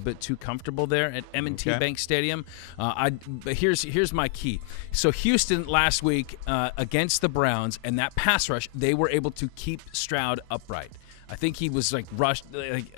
bit too comfortable there at M&T Bank Stadium? But here's my key. So Houston last week against the Browns, and that pass rush, they were able to keep Stroud upright. I think he was rushed.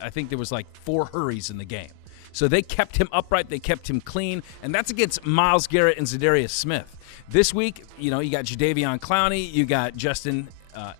I think there was 4 hurries in the game. So they kept him upright. They kept him clean. And that's against Myles Garrett and Zadarius Smith. This week, you got Jadeveon Clowney. You got Justin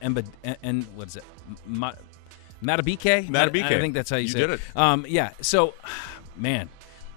and what is it? Matabike? Matabike. I think that's how you say it. You did it. So, man,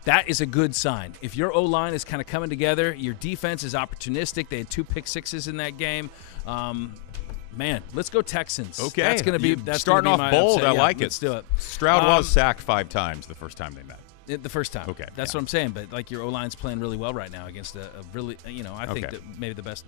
that is a good sign. If your O-line is kind of coming together, your defense is opportunistic. They had 2 pick sixes in that game. Man, let's go Texans. Okay. That's going to be starting off bold. upset. I like it. Let's do it. Stroud was sacked 5 times the first time they met. The first time. Okay. That's what I'm saying. But, your O-line's playing really well right now against a really, I think that maybe the best.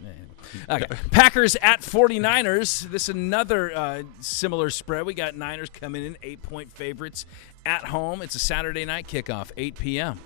Okay. Packers at 49ers. This is another similar spread. We got Niners coming in 8-point favorites at home. It's a Saturday night kickoff, 8 p.m.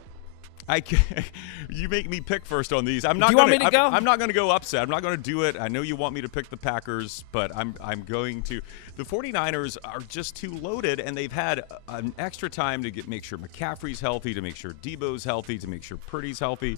You make me pick first on these. I'm not. Do you want me to go? I'm not going to go upset. I'm not going to do it. I know you want me to pick the Packers, but I'm going to. The 49ers are just too loaded, and they've had an extra time to make sure McCaffrey's healthy, to make sure Debo's healthy, to make sure Purdy's healthy.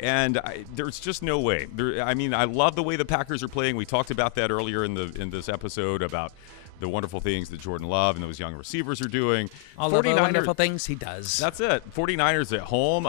And there's just no way. I love the way the Packers are playing. We talked about that earlier in this episode about the wonderful things that Jordan Love and those young receivers are doing. All the wonderful things he does. That's it. 49ers at home.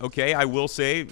Okay, I will say,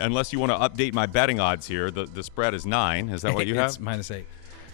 unless you want to update my betting odds here, the spread is 9. Is that what you have? It's -8.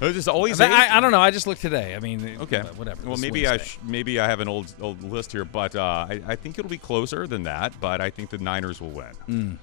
It's just always 8? I don't know. I just looked today. Okay. Whatever. Well, maybe I have an old list here, but I think it'll be closer than that. But I think the Niners will win.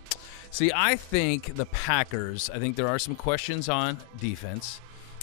See, I think the Packers. I think there are some questions on defense.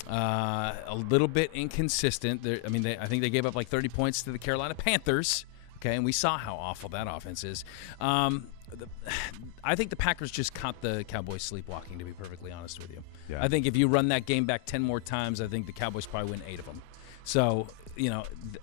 A little bit inconsistent. I think they gave up 30 points to the Carolina Panthers. Okay, and we saw how awful that offense is. I think the Packers just caught the Cowboys sleepwalking, to be perfectly honest with you. Yeah. I think if you run that game back 10 more times, I think the Cowboys probably win 8 of them. So,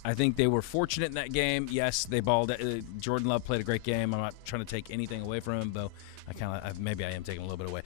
I think they were fortunate in that game. Yes, they balled. Jordan Love played a great game. I'm not trying to take anything away from him, though. Maybe I am taking a little bit away.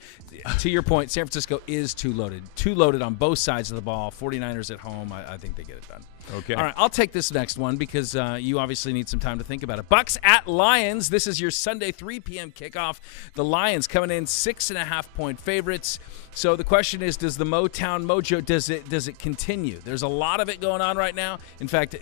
To your point, San Francisco is too loaded on both sides of the ball. 49ers at home, I think they get it done. Okay. All right, I'll take this next one because you obviously need some time to think about it. Bucks at Lions. This is your Sunday 3 p.m. kickoff. The Lions coming in 6.5-point favorites. So the question is, does the Motown mojo, does it continue? There's a lot of it going on right now. In fact,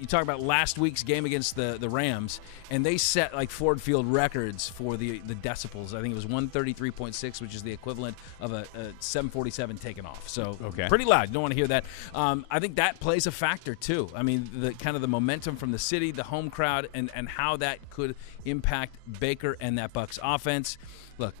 you talk about last week's game against the Rams, and they set like Ford Field records for the decibels. I think it was 133.6, which is the equivalent of a 747 taken off. So pretty loud. You don't want to hear that. I think that plays a factor too. I mean, the kind of the momentum from the city, the home crowd, and how that could impact Baker and that Bucs offense. Look,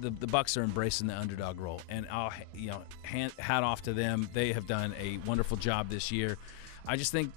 the Bucs are embracing the underdog role, and I'll hat off to them. They have done a wonderful job this year. I just think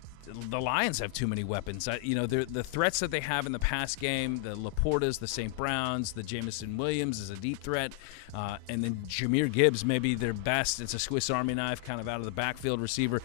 the Lions have too many weapons. The threats that they have in the pass game, the Laportas, the St. Browns, the Jameson Williams is a deep threat, and then Jahmyr Gibbs may be their best. It's a Swiss Army knife, kind of out of the backfield receiver.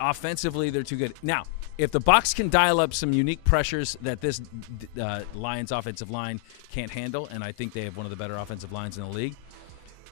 Offensively, they're too good. Now, if the Bucs can dial up some unique pressures that this Lions offensive line can't handle, and I think they have one of the better offensive lines in the league,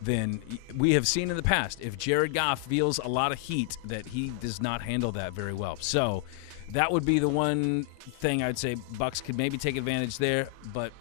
then we have seen in the past, if Jared Goff feels a lot of heat, that he does not handle that very well. So that would be the one thing I'd say Bucs could maybe take advantage there. But,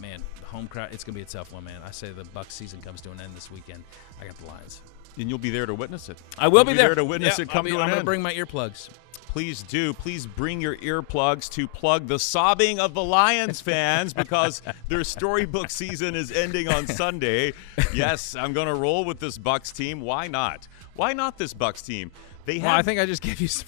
man, the home crowd, it's going to be a tough one, man. I say the Bucs season comes to an end this weekend. I got the Lions. And you'll be there to witness it. I will be there to witness it come to an end. I'm going to bring my earplugs. Please do. Please bring your earplugs to plug the sobbing of the Lions fans because their storybook season is ending on Sunday. Yes, I'm going to roll with this Bucs team. Why not? Why not this Bucs team? I think I just gave you some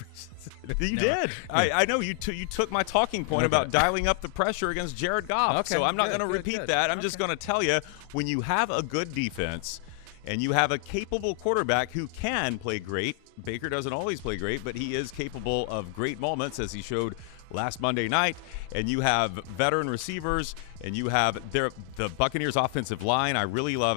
reasons. You did. I know. You took my talking point about dialing up the pressure against Jared Goff. Okay, so I'm not going to repeat that. I'm just going to tell you, when you have a good defense and you have a capable quarterback who can play great, Baker doesn't always play great, but he is capable of great moments, as he showed last Monday night. And you have veteran receivers, and you have the Buccaneers offensive line. I really love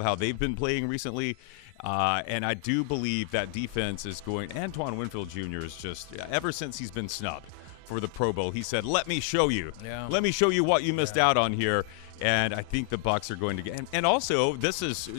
how they've been playing recently. And I do believe that defense is going. Antoine Winfield Jr. is just, ever since he's been snubbed for the Pro Bowl, he said, let me show you. Yeah. Let me show you what you missed out on here. And I think the Bucs are going to get. And also,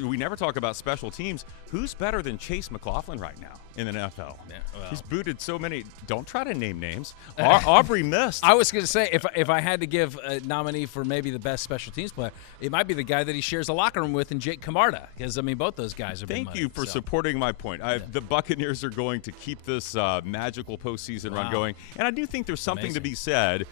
we never talk about special teams. Who's better than Chase McLaughlin right now in the NFL? Yeah, well. He's booted so many. Don't try to name names. Aubrey missed. I was going to say, if I had to give a nominee for maybe the best special teams player, it might be the guy that he shares a locker room with, and Jake Camarda, because I mean both those guys are. Thank you for supporting my point. The Buccaneers are going to keep this magical postseason run going, and I do think there's something to be said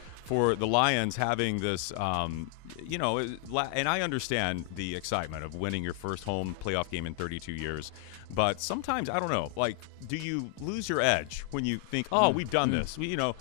for the Lions having this, and I understand the excitement of winning your first home playoff game in 32 years, but sometimes, I don't know, like, do you lose your edge when you think, oh, we've done this? We don't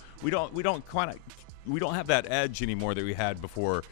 have that edge anymore that we had before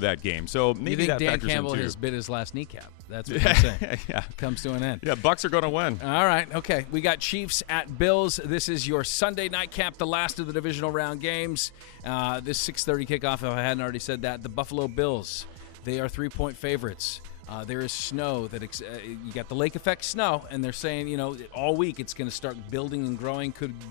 that game. So maybe you think that Dan factors Campbell in too. has bit his last kneecap? That's what I'm saying. Yeah. Comes to an end. Yeah, Bucs are going to win. All right. Okay. We got Chiefs at Bills. This is your Sunday nightcap, the last of the divisional round games. This 6:30 kickoff, if I hadn't already said that, the Buffalo Bills, they are 3-point favorites. There is snow that you got the lake effect snow, and they're saying, all week it's going to start building and growing. Could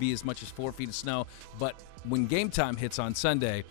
be as much as 4 feet of snow, but when game time hits on Sunday,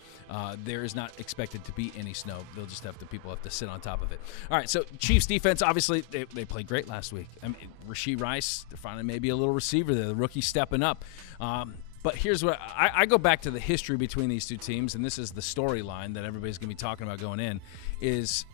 there is not expected to be any snow. They'll just people have to sit on top of it. All right, so Chiefs defense, obviously, they played great last week. I mean, Rashee Rice, they're finding maybe a little receiver there, the rookie stepping up. But here's what I go back to the history between these two teams, and this is the storyline that everybody's going to be talking about going in, is,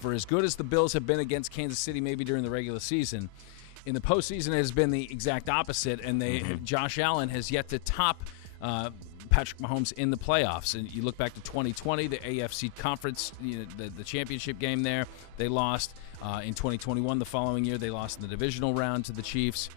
for as good as the Bills have been against Kansas City maybe during the regular season, in the postseason it has been the exact opposite, and Josh Allen has yet to top Patrick Mahomes in the playoffs. And you look back to 2020, the AFC Conference, the championship game there, they lost. In 2021, the following year, they lost in the divisional round to the Chiefs.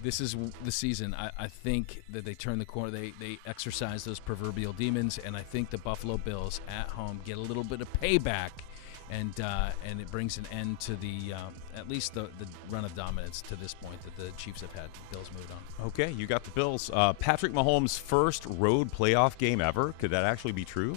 This is the season. I think that they turn the corner. They exercise those proverbial demons, and I think the Buffalo Bills at home get a little bit of payback, and it brings an end to the at least the run of dominance to this point that the Chiefs have had. The Bills moved on. Okay, you got the Bills. Patrick Mahomes' first road playoff game ever. Could that actually be true?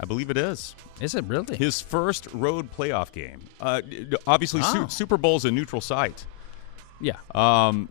I believe it is. Is it really? His first road playoff game. Obviously, Super Bowl's a neutral site. Yeah.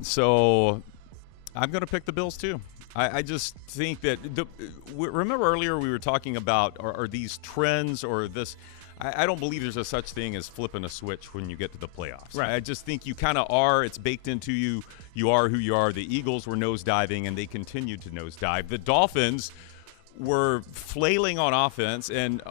So I'm going to pick the Bills too. I just think that remember earlier we were talking about are these trends or this. I don't believe there's a such thing as flipping a switch when you get to the playoffs. Right. I just think you kind of are. It's baked into you. You are who you are. The Eagles were nosediving, and they continued to nosedive. The Dolphins were flailing on offense and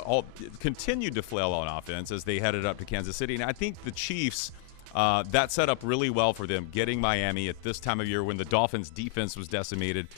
continued to flail on offense as they headed up to Kansas City. And I think the Chiefs, that set up really well for them, getting Miami at this time of year when the Dolphins' defense was decimated.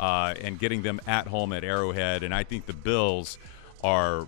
and getting them at home at Arrowhead. And I think the Bills are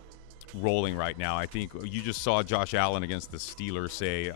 rolling right now. I think you just saw Josh Allen against the Steelers say,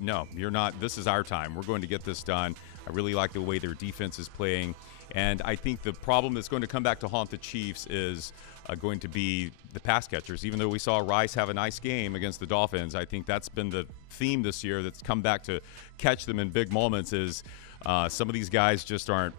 no, you're not. This is our time. We're going to get this done. I really like the way their defense is playing. And I think the problem that's going to come back to haunt the Chiefs is going to be the pass catchers. Even though we saw Rice have a nice game against the Dolphins, I think that's been the theme this year that's come back to catch them in big moments is some of these guys just aren't,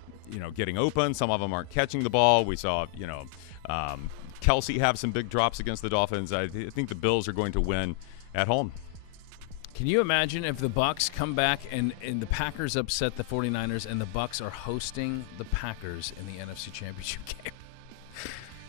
getting open. Some of them aren't catching the ball. We saw, Kelsey have some big drops against the Dolphins. I think the Bills are going to win at home. Can you imagine if the Bucs come back and the Packers upset the 49ers and the Bucs are hosting the Packers in the NFC Championship game?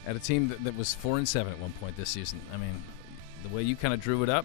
At a team that was 4-7 at one point this season. I mean, the way you kind of drew it up,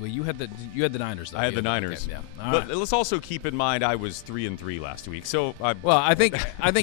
you had the Niners. Though. I had the Niners. Okay, yeah. But let's also keep in mind I was 3-3 last week. So I think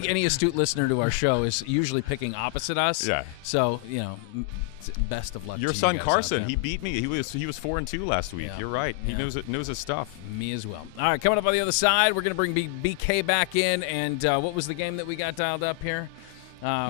any astute listener to our show is usually picking opposite us. Yeah. So best of luck. Your to son you guys Carson, he beat me. He was 4-2 last week. Yeah. You're right. He Yeah. knows his stuff. Me as well. All right, coming up on the other side, we're going to bring BK back in. And what was the game that we got dialed up here?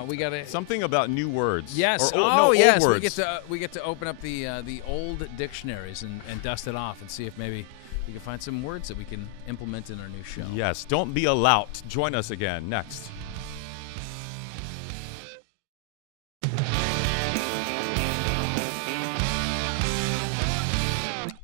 We got something about new words. Yes. Old yes. words. We get to open up the old dictionaries and dust it off and see if maybe we can find some words that we can implement in our new show. Yes. Don't be a lout. Join us again next.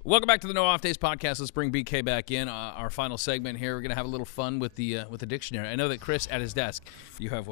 Welcome back to the No Off Days podcast. Let's bring BK back in. Our final segment here. We're going to have a little fun with the dictionary. I know that Chris, at his desk, you have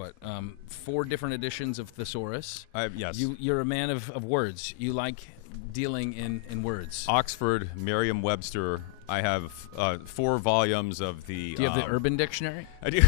4 different editions of Thesaurus. Yes. You're a man of words. You like dealing in words. Oxford, Merriam-Webster. I have 4 volumes of the. Do you have the Urban Dictionary? I do.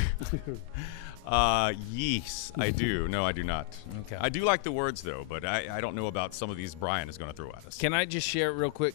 Yes, I do. No, I do not. Okay. I do like the words, though, but I don't know about some of these Brian is going to throw at us. Can I just share real quick,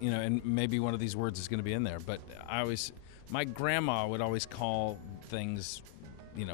and maybe one of these words is going to be in there, but my grandma would always call things,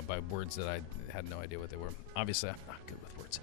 by words that I had no idea what they were. Obviously, I'm not good with words.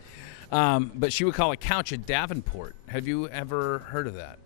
But she would call a couch a Davenport. Have you ever heard of that?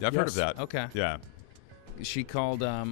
Yeah, I've heard of that. Okay. Yeah. She called, I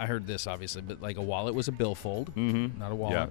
heard this, obviously, but like a wallet was a billfold, not a wallet.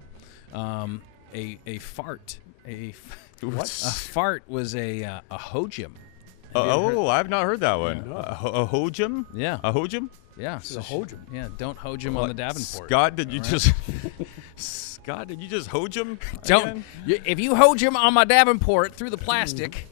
Yeah. A fart. What? A fart was a hojum. I've not heard that one. No. A hojum? Yeah. A hojum? Yeah. It's a hojum. Yeah, don't hojum on the Davenport. Scott, did you just hojum? Don't. If you hojum on my Davenport through the plastic,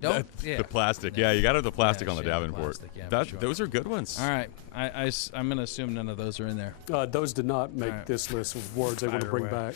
don't. Yeah. The plastic. Yeah, you got to have the plastic on the sure, Davenport. plastic, yeah, for sure. Those are good ones. All right. I'm going to assume none of those are in there. Those did not make All right. this list of words they want to bring back.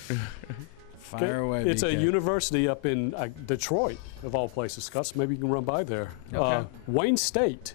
Fire away, It's a BK. university up in Detroit, of all places, Scott, so maybe you can run by there. Okay. Wayne State,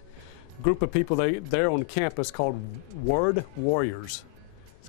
group of people there on campus called Word Warriors.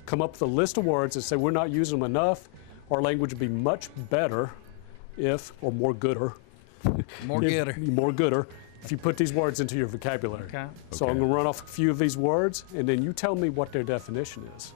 Come up with a list of words and say we're not using them enough. Our language would be much better or more gooder. More gooder. More gooder if you put these words into your vocabulary. Okay. So I'm going to run off a few of these words, and then you tell me what their definition is.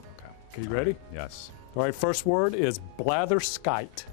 Okay, you ready? Yes. All right, first word is blatherskite.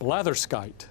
Blatherskite.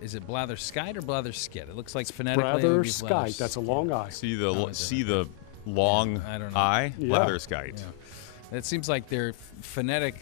Is it blatherskite or blatherskit? It looks like phonetically it would be Blatherskite. That's a long I. See the is it? the long I don't know. I? Yeah. Blatherskite. Yeah. It seems like their phonetic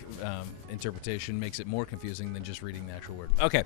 interpretation makes it more confusing than just reading the actual word. Okay,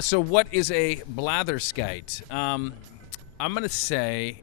so what is a blatherskite? I'm going to say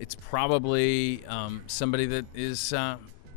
it's probably somebody that is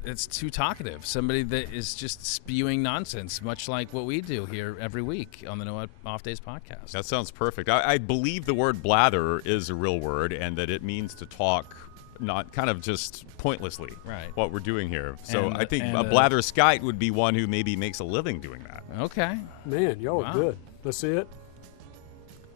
it's too talkative, somebody that is just spewing nonsense, much like what we do here every week on the No Off Days podcast. That sounds perfect. I believe the word blather is a real word and that it means to talk not kind of just pointlessly. Right. What we're doing here. So And- I think and, a blatherskite would be one who maybe makes a living doing that. Okay. Man, y'all Wow. are good. Let's see it.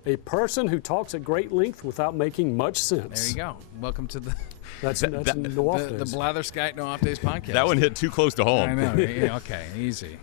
A person who talks at great length without making much sense. There you go. Welcome to the That's no off the days. Blatherskite No Off Days podcast. That one hit too close to home. I know. Yeah, okay, easy.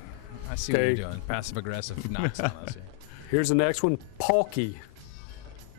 I see what Okay. you're doing. Passive aggressive knocks on us here. Here's the next one. Palky.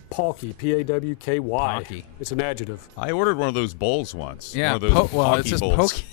Palky. P-A-W-K-Y. Palky. It's an adjective. I ordered one of those bowls once. Yeah. One of those Well, pocky it's just bowls.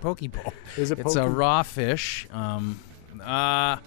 poke bowl. Is it It's a pokey? raw fish. I'll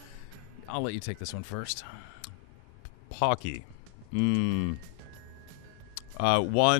let you take this one first. Pocky. One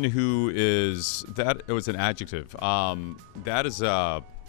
who is that. It was an adjective. That is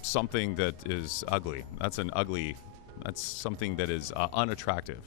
something that is ugly. That's something that is unattractive.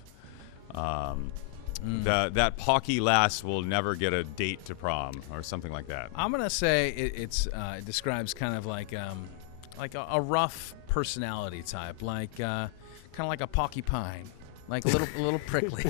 That pocky lass will never get a date to prom or something like that. I'm gonna say it describes kind of like a rough personality type, like kind of like a porcupine, like a little prickly.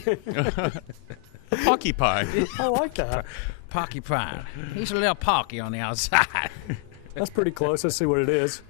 Porcupine. I like that. Porcupine. He's a little porky on the outside. That's pretty close. Let's see what it is.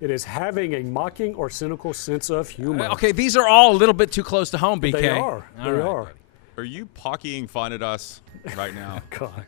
It is having a mocking or cynical sense of humor. Okay, these are all a little bit too close to home, BK. They are. All They right. are. Are you pockying fun at us right now? God.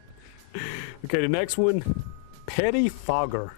Okay, the next one, petty fogger.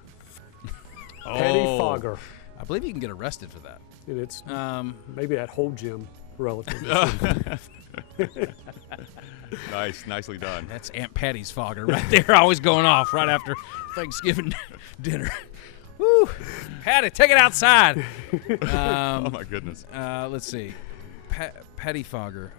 Petty fogger. I believe you can get arrested for that. And it's maybe that whole gym relative. Nicely done. That's Aunt Patty's fogger right there, always going off right after Thanksgiving dinner. Woo! Patty, take it outside. Oh my goodness. Let's see. Pettifogger.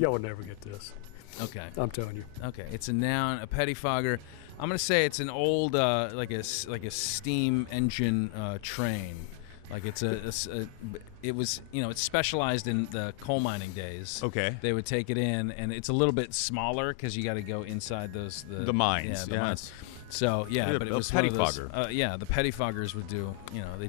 Y'all would never get this. Okay. I'm telling you. Okay. It's a noun, a pettifogger. I'm gonna say it's an old, like a steam engine train. Like it's it was, it's specialized in the coal mining days. Okay. They would take it in, and it's a little bit smaller because you got to go inside the mines. Yeah, the mines. So yeah, but it was one of those, the pettifoggers would do, they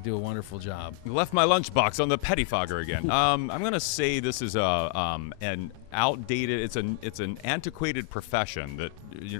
do a wonderful job. You left my lunchbox on the pettifogger again. I'm gonna say this is an outdated. It's an antiquated profession that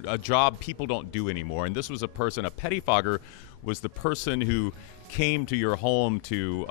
a job people don't do anymore. And this was a pettifogger was the person who came to your home to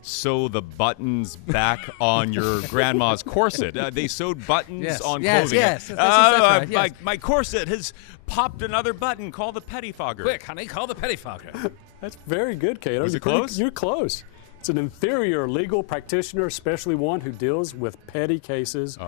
sew the buttons back on your grandma's corset. They sewed buttons on clothing. Yes, that's right. My corset has popped another button. Call the pettifogger. Quick, honey, call the pettifogger. That's very good, Cato. Was it close? You're close. It's an inferior legal practitioner, especially one who deals with petty cases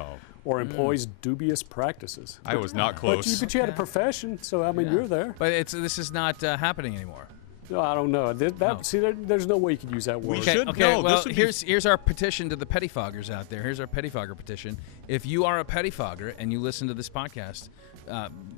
or employs dubious practices. I was not close. But you had a profession, so I mean, you're there. But this is not happening anymore. No, I don't know. See, there's no way you could use that word. We should. Okay, No, well, this would here's our petition to the pettifoggers out there. Here's our pettifogger petition. If you are a pettifogger and you listen to this podcast,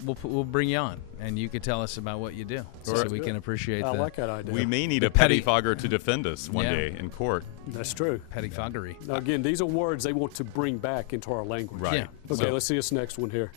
we'll bring you on, and you could tell us about what you do, so we can appreciate I like that idea. We may need a petty- pettifogger to defend us one day in court. That's true. pettifoggery. Now, again, these are words they want to bring back into our language. Right. Yeah. Okay, let's see this next one here.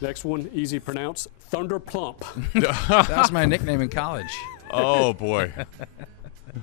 Next one, easy to pronounce, Thunder Plump. That was my nickname in college. Oh boy.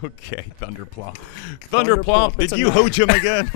Okay, Thunderplump. Thunderplump. Thunderplump, did you hoach him again?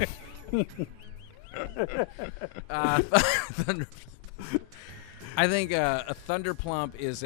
I think a thunderplump is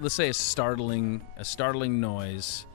let's say a startling noise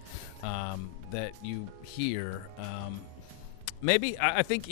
that you hear. Maybe I think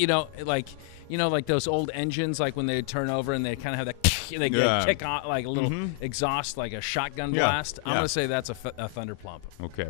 like those old engines, like when they turn over and they kind of have that they kick on like a little exhaust, like a shotgun blast. I'm gonna say that's a thunderplump. Okay.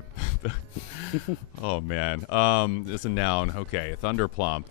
Oh man. It's a noun. Okay, thunderplump.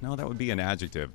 No, that would be an adjective.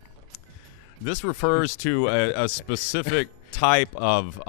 This refers to a specific type of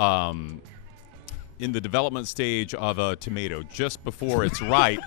in the development stage of a tomato, just before it's ripe.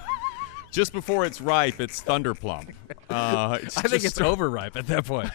Just before it's ripe, it's thunderplump. I think it's overripe at that point.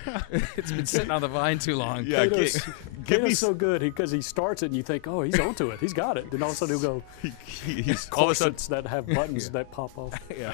It's been sitting on the vine too long. Yeah, give me Cato's so good because he starts it and you think, oh, he's onto it. He's got it. Then all of a sudden he'll go, he's all of a sudden. corsets that have buttons that pop off. Yeah.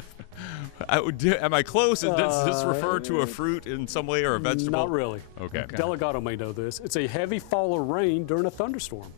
Am I close? Does this refer to a fruit in some way or a vegetable? Not really. Okay. Delgado may know this. It's a heavy fall of rain during a thunderstorm.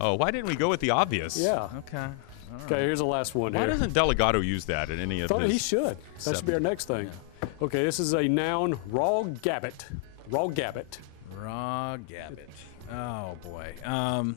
Oh, why didn't we go with the obvious? Yeah. Okay. Okay, here's the last one Why here. doesn't Delgado use that in any of his? He should. That should be our next thing. Yeah. Okay, this is a noun, Rawgabbit. Rawgabbit. Rawgabbit. Oh boy. All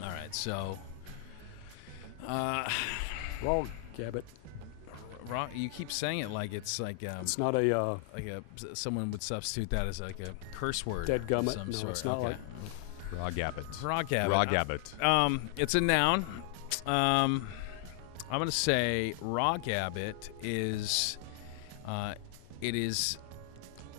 right. So. Rawgabbit. You keep saying it like it's like it's not a someone would substitute that as like a curse word. Deadgummit. Of some No, sort. it's not like. Rawgabbit. Rawgabbit. It's a noun. I'm going to say Rawgabbit is it is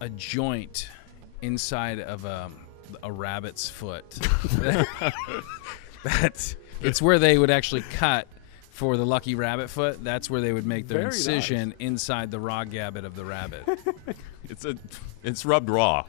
a joint inside of a rabbit's foot. It's where they would actually cut for the lucky rabbit foot. That's where they would make their incision inside the rawgabbit of the rabbit. It's rubbed raw.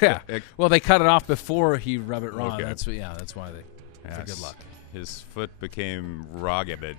Yeah. Well, they cut it off before he rub it raw. Okay. That's why they. for good luck. His foot became Rawgabbit.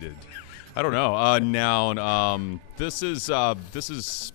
I don't know. Noun. This is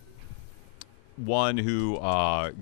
one who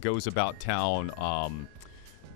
goes about town.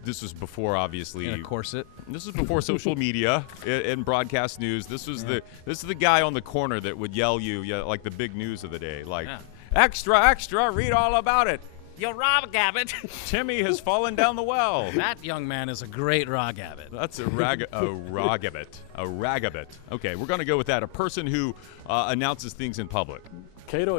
This was before, obviously. In a corset. This was before social media and broadcast news. This is the guy on the corner that would yell like the big news of the day, like extra, extra, read all about it. You Rawgabbit. Timmy has fallen down the well. That young man is a great Rawgabbit. That's a Rawgabbit. A Rawgabbit. Okay, we're going to go with that. A person who announces things in public. Cato,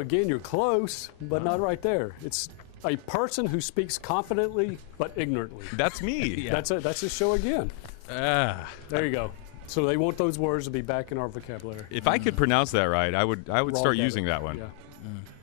again, you're close, but not right there. It's a person who speaks confidently but ignorantly. That's me. That's a show again. There you go. So they want those words to be back in our vocabulary. If I could pronounce that right, I would start using that one. Yeah.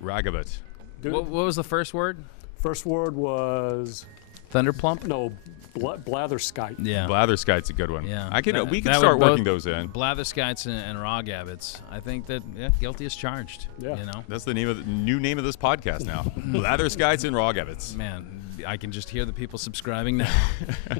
Rawgabbit. What was the first word? First word was Thunderplump? no, Blatherskite. Yeah. Blatherskite's a good one. Yeah. We can that start would working both- those in. Blatherskites and Rawgabbits. I think that guilty as charged. Yeah. You know? That's the new name of this podcast now. Blatherskites and Rawgabbits. Man, I can just hear the people subscribing now.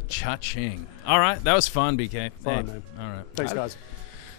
Cha-ching. All right, that was fun, BK. Fun, Hey, man. All right. Thanks, guys.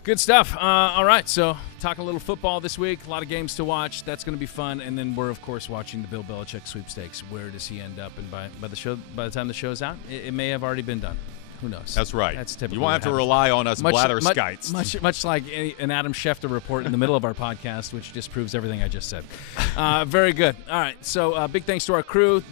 Good stuff. All right, so talking a little football this week. A lot of games to watch. That's going to be fun. And then we're, of course, watching the Bill Belichick sweepstakes. Where does he end up? And by the time the show's out, it may have already been done. Who knows? That's right. That's typical. You won't have to rely on us Blatherskites. Much like an Adam Schefter report in the middle of our podcast, which disproves everything I just said. Very good. All right. So big thanks to our crew,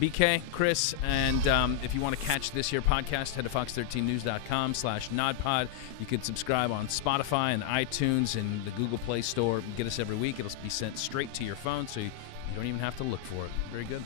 BK, Chris, and if you want to catch this here podcast, head to fox13news.com/nodpod. You can subscribe on Spotify and iTunes and the Google Play Store. Get us every week. It'll be sent straight to your phone, so you don't even have to look for it. Very good.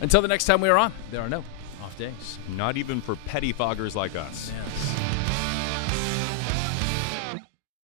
Until the next time we are on, there are no off days. Not even for pettifoggers like us. Yes.